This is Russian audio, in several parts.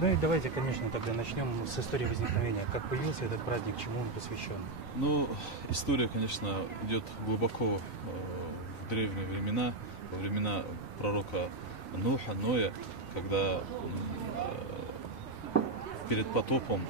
Ну и давайте, конечно, тогда начнем с истории возникновения. Как появился этот праздник, чему он посвящен? Ну, история, конечно, идет глубоко в древние времена, во времена пророка Нуха, Ноя, когда перед потопом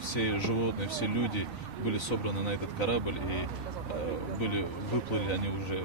все животные, все люди были собраны на этот корабль и выплыли они уже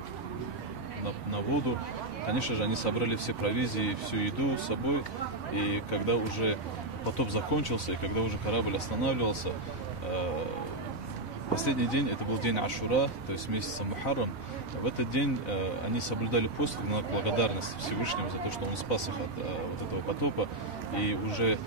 на воду. Конечно же, они собрали все провизии, всю еду с собой, и когда уже потоп закончился, и когда уже корабль останавливался, последний день, это был день Ашура, то есть месяца Мухаррам, в этот день они соблюдали пост в знак благодарности Всевышнему за то, что он спас их от вот этого потопа, и уже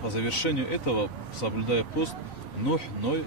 по завершению этого, соблюдая пост, Ной,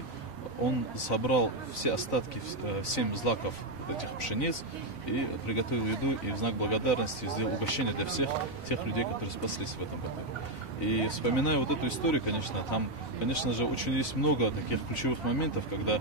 он собрал все остатки, 7 злаков этих пшениц и приготовил еду, и в знак благодарности сделал угощение для всех тех людей, которые спаслись в этом потопе. И вспоминая вот эту историю, конечно, там, конечно же, очень есть много таких ключевых моментов, когда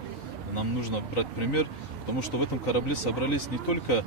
нам нужно брать пример, потому что в этом корабле собрались не только,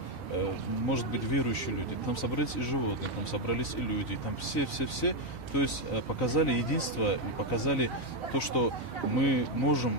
может быть, верующие люди, там собрались и животные, там собрались и люди, там все, то есть показали единство и показали то, что мы можем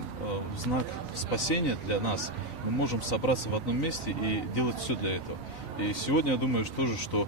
в знак спасения для нас, мы можем собраться в одном месте и делать все для этого. И сегодня я думаю тоже, что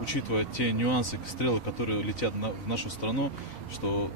учитывая те нюансы, стрелы, которые летят в нашу страну, что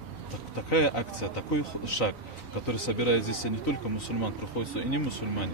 такая акция, такой шаг, который собирает здесь не только мусульман, приходят сюда и не мусульмане,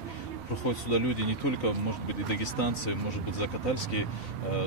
приходят сюда люди не только, может быть, и дагестанцы, может быть, закатальские,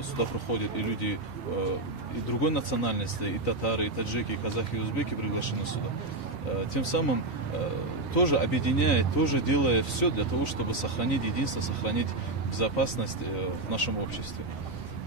сюда приходят и люди и другой национальности, и татары, и таджики, и казахи, и узбеки приглашены сюда. Тем самым тоже объединяя, тоже делая все для того, чтобы сохранить единство, сохранить безопасность в нашем обществе.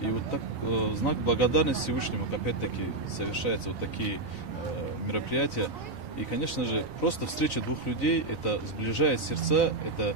И вот так, в знак благодарности Всевышнему, опять-таки, совершаются вот такие мероприятия. И, конечно же, просто встреча двух людей, это сближает сердца, это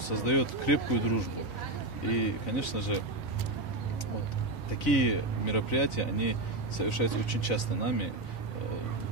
создает крепкую дружбу. И, конечно же, вот такие мероприятия, они совершаются очень часто нами,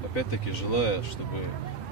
опять-таки, желая, чтобы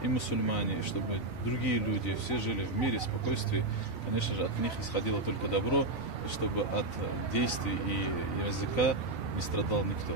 и мусульмане, и чтобы другие люди все жили в мире, спокойствии. Конечно же, от них исходило только добро, и чтобы от действий и языка не страдал никто.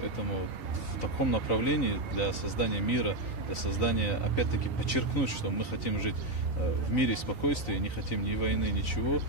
Поэтому в таком направлении для создания мира, для создания, опять-таки, подчеркнуть, что мы хотим жить в мире и спокойствии, не хотим ни войны, ничего.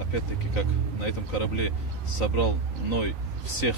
Опять-таки, как на этом корабле собрал Ной всех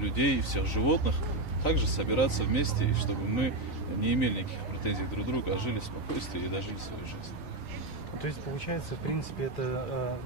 людей, всех животных, также собираться вместе, и чтобы мы не имели никаких претензий друг к другу, а жили в спокойствии и дожили свою жизнь. То есть, получается, в принципе, это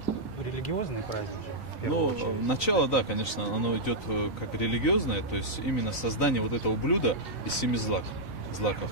религиозный праздник? Ну, начало, да, конечно, оно идет как религиозное, то есть именно создание вот этого блюда из 7 злаков.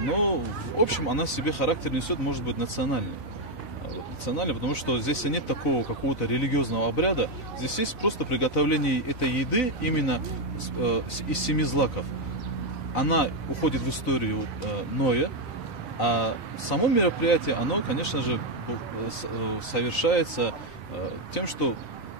Но, в общем, она в себе характер несет, может быть, национальный. Национальный, потому что здесь нет такого какого-то религиозного обряда, здесь есть просто приготовление этой еды именно из 7 злаков. Она уходит в историю Ноя, а само мероприятие, оно, конечно же, совершается тем, что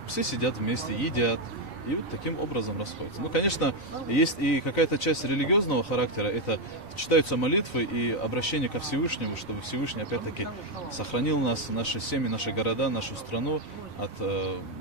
все сидят вместе, едят, и вот таким образом расходятся. Ну, конечно, есть и какая-то часть религиозного характера, это читаются молитвы и обращение ко Всевышнему, чтобы Всевышний, опять-таки, сохранил нас, наши семьи, наши города, нашу страну от,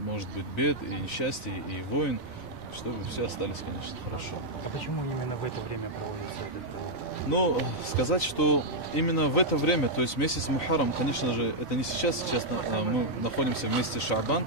может быть, бед и несчастий, и войн, чтобы все остались, конечно, хорошо. А почему именно в это время проводится этот? Ну, сказать, что именно в это время, то есть месяц Мухаррам, конечно же, это не сейчас мы находимся в месяце Шаабан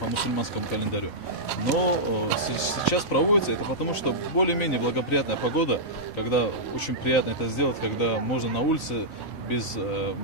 по мусульманскому календарю, но сейчас проводится это потому, что более-менее благоприятная погода, когда очень приятно это сделать, когда можно на улице без,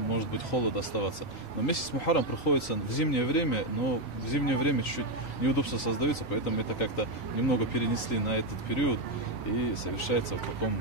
может быть, холода оставаться. Но месяц Мухаррам приходится в зимнее время, но в зимнее время чуть-чуть неудобства создаются, поэтому это как-то немного перенесли на этот период и совершается в таком,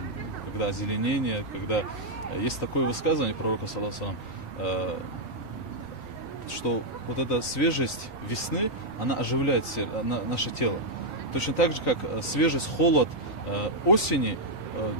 когда озеленение, когда есть такое высказывание пророка, саллаллаху алейхи, что вот эта свежесть весны, она оживляет наше тело. Точно так же, как свежесть, холод осени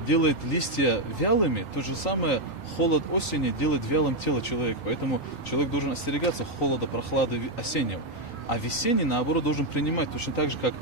делает листья вялыми, то же самое холод осени делает вялым тело человека. Поэтому человек должен остерегаться холода, прохлады осеннего. А весенний, наоборот, должен принимать, точно так же, как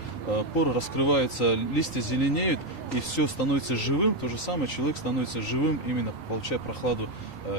поры раскрываются, листья зеленеют, и все становится живым, то же самое человек становится живым, именно получая прохладу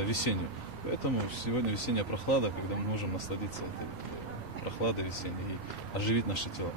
весеннюю. Поэтому сегодня весенняя прохлада, когда мы можем насладиться этой прохладой весенней и оживить наше тело.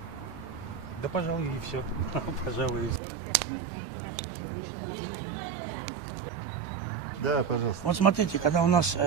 Да, пожалуй, и все. Пожалуй. Да, пожалуйста. Вот смотрите, когда у нас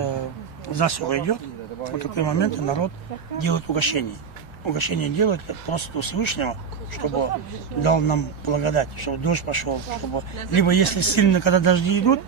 засуха идет, в такой момент народ делает угощение. Угощение делает просто у Всевышнего, чтобы дал нам благодать, чтобы дождь пошел, чтобы... Либо если сильно, когда дожди идут,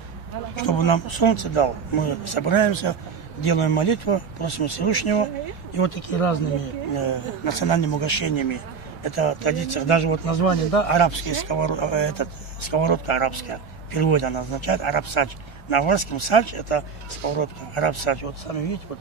чтобы нам солнце дал. Мы собираемся, делаем молитву, просим Всевышнего. И вот такие разными национальными угощениями. Это традиция, даже вот название, да, арабские сковородка арабская. В переводе она означает араб-сач. На аварском сач это сковородка, араб-сач. Вот сами видите, вот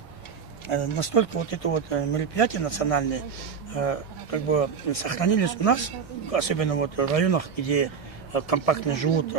настолько вот это вот мероприятия национальные как бы сохранились у нас, особенно вот в районах, где компактно живут,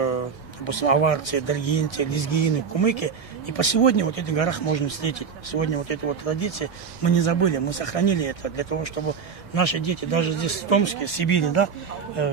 допустим, аварцы, даргинцы, лезгины, кумыки. И по сегодня вот в этих горах можно встретить. Сегодня вот эти вот традиции мы не забыли, мы сохранили это для того, чтобы наши дети, даже здесь в Томске, в Сибири, да,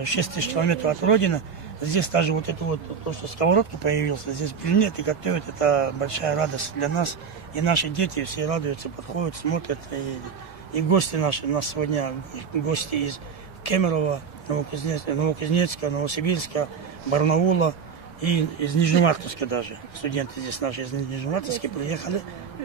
6 тысяч километров от родины, здесь даже вот это вот, то, что сковородка появился, здесь пельметы готовят, это большая радость для нас. И наши дети все радуются, подходят, смотрят. И гости наши, у нас сегодня гости из Кемерово, Новокузнецка, Новосибирска, Барнаула и из Нижневартовска даже. Студенты здесь наши из Нижневартовска приехали.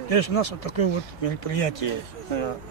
То есть у нас вот такое вот мероприятие.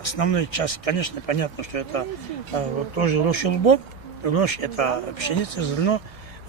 Основной час, конечно, понятно, что это вот тоже рошулбок. Рожь это пшеница, зерно.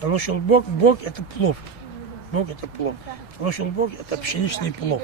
Рошулбок, бок это плов. Бок это плов. Рошулбок это пшеничный плов.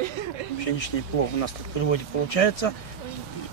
Пшеничный плов у нас так в переводе получается.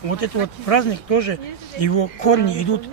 Вот этот вот праздник тоже, его корни идут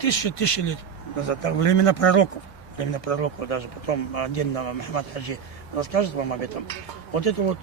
тысячи лет назад, времена пророков даже, потом отдельно Мухаммад Хаджи расскажет вам об этом. Вот это вот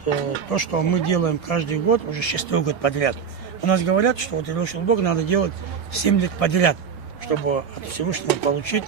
то, что мы делаем каждый год, уже 6-й год подряд. У нас говорят, что вот Рошулбок надо делать 7 лет подряд, чтобы от Всевышнего получить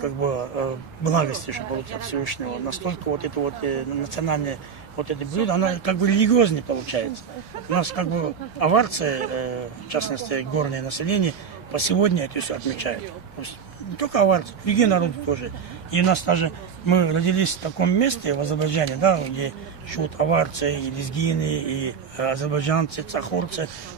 как бы благости, чтобы получить от Всевышнего. Настолько вот это вот национальное вот это блюдо, оно как бы религиозное получается. У нас как бы аварцы, в частности горное население, по сегодня это все отмечают. То есть не только аварцы, другие народы тоже. И у нас даже, мы родились в таком месте, в Азербайджане, да, где живут аварцы, и лезгины, и азербайджанцы, цахурцы.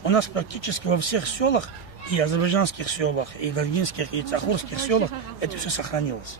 У нас практически во всех селах, и азербайджанских селах, и гальгинских, и цахурских селах, это все сохранилось.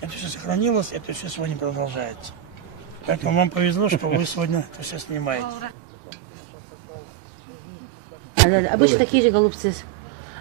Это все сохранилось, это все сегодня продолжается. Поэтому вам повезло, что вы сегодня это все снимаете. Обычно такие же голубцы.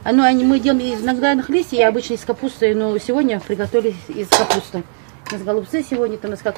Мы делаем из виноградных листьев и обычно из капусты, но сегодня приготовили из капусты. У нас голубцы сегодня, это у нас как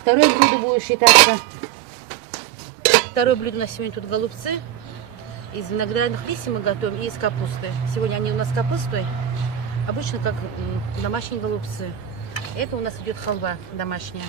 второе блюдо будет считаться. Второе блюдо у нас сегодня тут голубцы. Из виноградных листьев мы готовим и из капусты. Сегодня они у нас с капустой, обычно как домашние голубцы. Это у нас идет халва домашняя.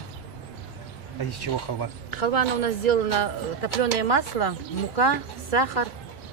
А из чего халва? Халва она у нас сделана топленое масло, мука, сахар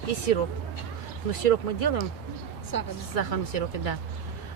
и сироп. Но сироп мы делаем с сахарным сиропом, да.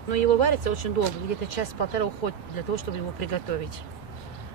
Но его варится очень долго, где-то час-полтора уходит для того, чтобы его приготовить.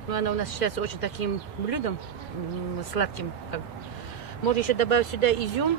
Но она у нас считается очень таким блюдом, сладким. Можно еще добавить сюда изюм.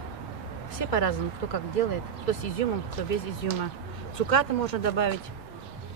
Все по-разному, кто как делает. Кто с изюмом, кто без изюма. Цукаты можно добавить.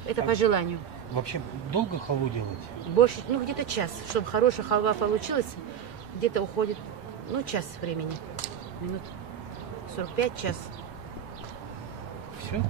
Это по желанию. Вообще долго халву делать? Больше, где-то час. Чтобы хорошая халва получилась, где-то уходит, час времени. Минут 45, час. Все?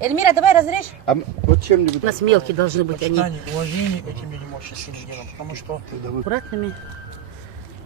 Эльмира, давай разрежь. Вот чем-нибудь. У нас мелкие должны быть они. Уважение этим людям очень сильно делаем, потому что... Аккуратными,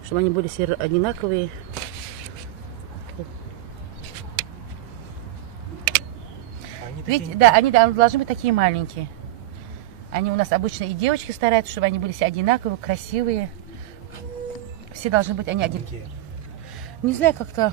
чтобы они были все одинаковые. Видите, да, они должны быть такие маленькие. Они у нас обычно и девочки стараются, чтобы они были все одинаковые, красивые. Все должны быть они одинаковые. Не знаю, как-то...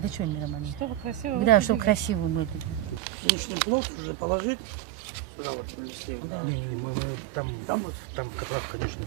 Да что они нормально? Чтобы красиво. Да, чтобы красиво были. Пшеничный плов уже положить. Сюда вот принесли. Да. Не, мы там в котлах, конечно.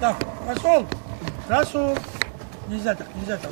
Так, Расул, нельзя так,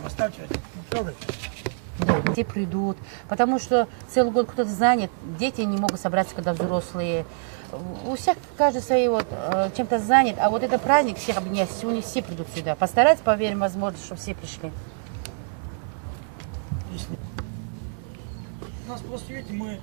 оставьте это. Трогай. Все придут, потому что целый год кто-то занят, дети не могут собраться, когда взрослые. У всех каждый свои вот чем-то занят, а вот это праздник всех объединяет, сегодня все придут сюда. Постараться, поверим, возможно, чтобы все пришли. У нас просто, видите, мы...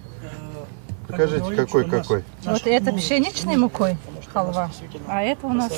Покажите, какой. Вот это пшеничной мукой халва, а это у нас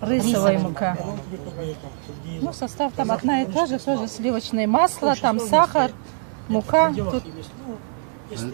рисовая мука. Ну, состав там одна и та же, тоже сливочное масло, там сахар, мука. Тут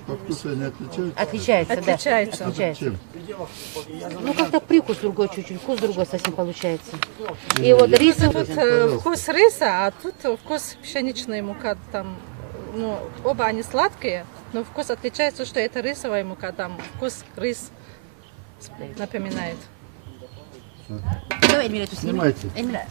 По вкусу они отличаются? Отличается, да. Отличается. Отличается. Ну, как-то привкус другой чуть-чуть, вкус другой совсем получается. И вот рис... тут вкус риса, а тут вкус пшеничной мука. Там, ну, оба они сладкие, но вкус отличается, что это рисовая мука, там вкус рис напоминает. Давай, Эльмира, эту сними. Снимайте. Эльмира.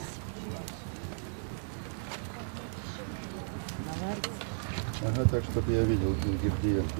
Ага, так, чтобы я видел ингредиенты.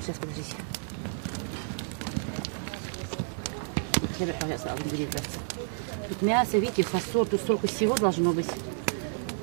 Сейчас, подождите. Теперь, пожалуйста, ингредиенты. Тут мясо, видите, фасоль, тут столько всего должно быть.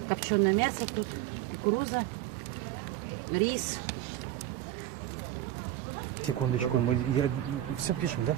Копченое мясо, тут кукуруза, рис. Секундочку, все пишем, да?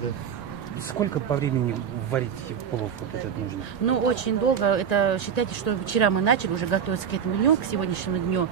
Сколько по времени варить плов вот этот нужно? Ну, очень долго. Это считайте, что вчера мы начали уже готовиться к этому дню, к сегодняшнему дню.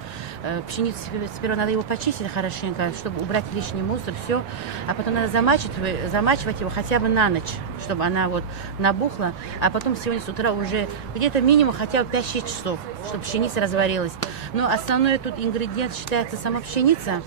Пшеницу сперва надо его почистить хорошенько, чтобы убрать лишний мусор, все. А потом надо замачивать его хотя бы на ночь, чтобы она вот набухла. А потом сегодня с утра уже где-то минимум хотя бы 5-6 часов, чтобы пшеница разварилась. Но основной тут ингредиент считается сама пшеница.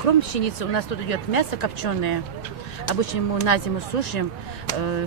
Кроме пшеницы у нас тут идет мясо копченое. Обычно мы на зиму сушим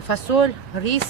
фасоль, рис,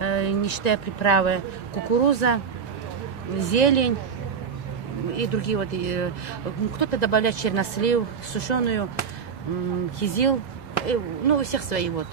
не считая приправы, кукуруза, зелень и другие вот. Кто-то добавляет чернослив, сушеную, кизил. Ну, у всех свои вот.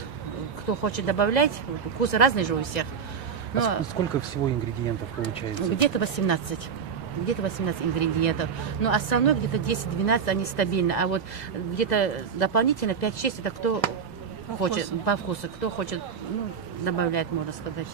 Кто хочет добавлять, вкусы разные же у всех. Но сколько всего ингредиентов получается? где-то 18. Где-то 18 ингредиентов. Но основной где-то 10-12, они стабильны. А вот где-то дополнительно 5-6, это кто хочет, по вкусу. Кто хочет, ну, добавлять, можно сказать.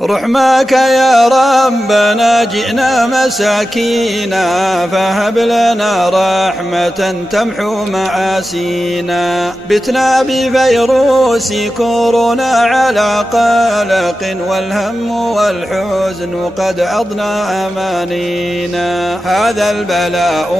رحمك يا ربنا جئنا مساكينا فهب لنا رحمة تمحو معاسينا بتنا بفيروس كورونا على قلق والهم والحزن قد أضنى أمانينا هذا البلاء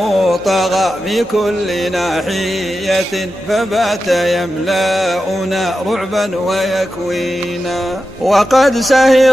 طغى في كل ناحية فبات يملأنا رعبا ويكوينا وقد سهرنا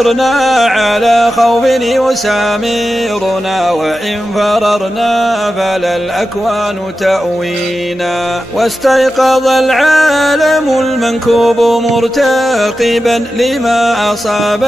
على خوف يسامرنا وإن فررنا فلا الأكوان تأوينا واستيقظ العالم المنكوب مرتقبا لما أصاب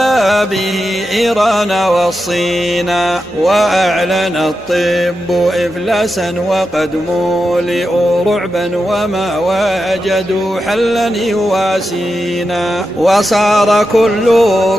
به إيران والصين وأعلن الطب إفلاسا وقد مولئوا رعبا وما وجدوا حلا يواسينا وصار كل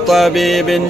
طبيب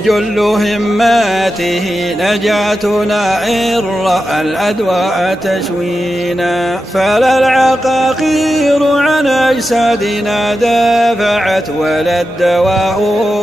جل هماته نجاتنا إن رأى الأدواء تشوينا فلا العقاقير عن أجسادنا دافعت ولا الدواء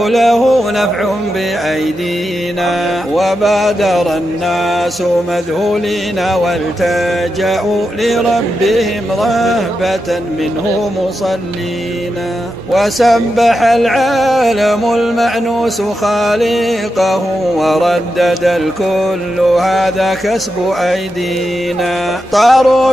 له نفع بأيدينا وبادر الناس مذهولين والتجأوا لربهم رهبة منه مصلينا وسبح العالم المأنوس خالقه وردد الكل هذا كسب أيدينا طاروا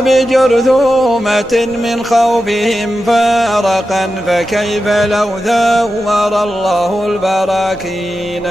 بجرذومة من خوفهم فارقا فكيف لو ذور الله البراكين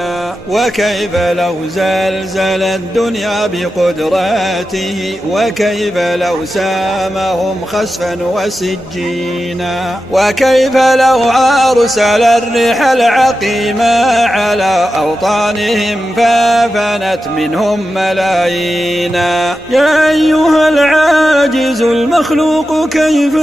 وكيف لو زلزل الدنيا بقدراته وكيف لو سامهم خسفا وسجينا وكيف لو أرسل الريح العقيمة على أوطانهم ففنت منهم ملايينا يا أيها العاجز المخلوق كيف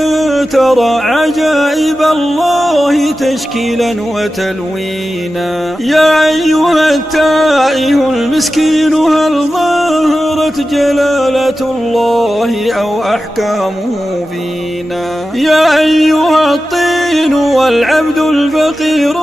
ترى عجائب الله تشكيلا وتلوينا يا أيها التائه المسكين هل ظهرت جلالة الله أو أحكامه فينا يا أيها الطين والعبد الفقير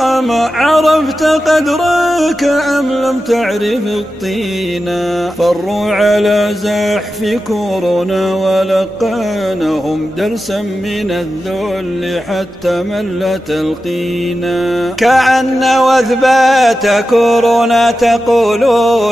العظام عرفت قدرك أم لم تعرف الطينا؟ فروا على زحف كورونا ولقانهم درسا من الذل حتى ملت القينا. كأن وثبات كورونا تقول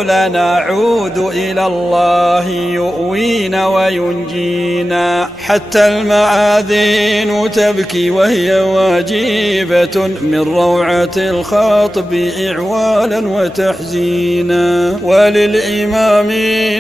لنا عود إلى الله يؤوينا وينجينا. حتى المآذين تبكي وهي واجبة من روعة الخطب إعوالا وتحزينا. وللإمام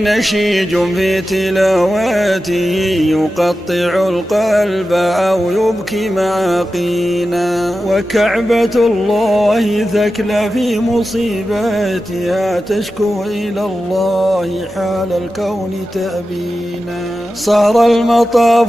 نشيج في تلاوته يقطع القلب أو يبكي معاقينا. وكعبة الله ثكلى في مصيباتها تشكو إلى الله حال الكون تأبينا. صار المطاف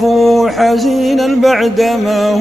حزينا بعدما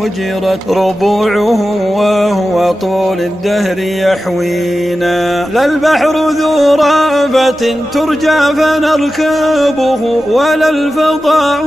هجرت ربوعه وهو طول الدهر يحوينا. لا البحر ذو رأفة ترجى فنركبه ولا الفضاء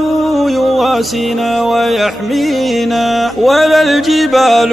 يواسينا ويحمينا ولا الجبال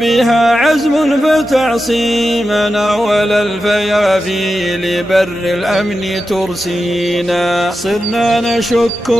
بها عزم فتعصيمنا ولا الفيافي لبر الأمن ترسينا. صرنا نشك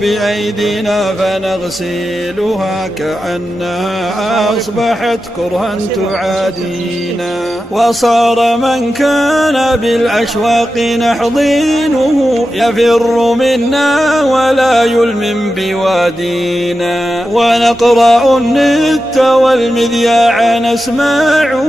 بأيدينا فنغسلها كأنها أصبحت كرها تعادينا. وصار من كان بالأشواق نحضينه يفر منا ولا يلم بوادينا. ونقرأ النت والمذياع نسمعه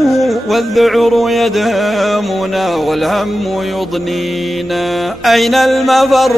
والذعر يدهمنا والهم يضنينا. أين المفر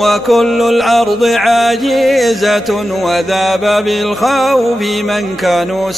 وكل الأرض عاجزة وذاب بالخوف من كانوا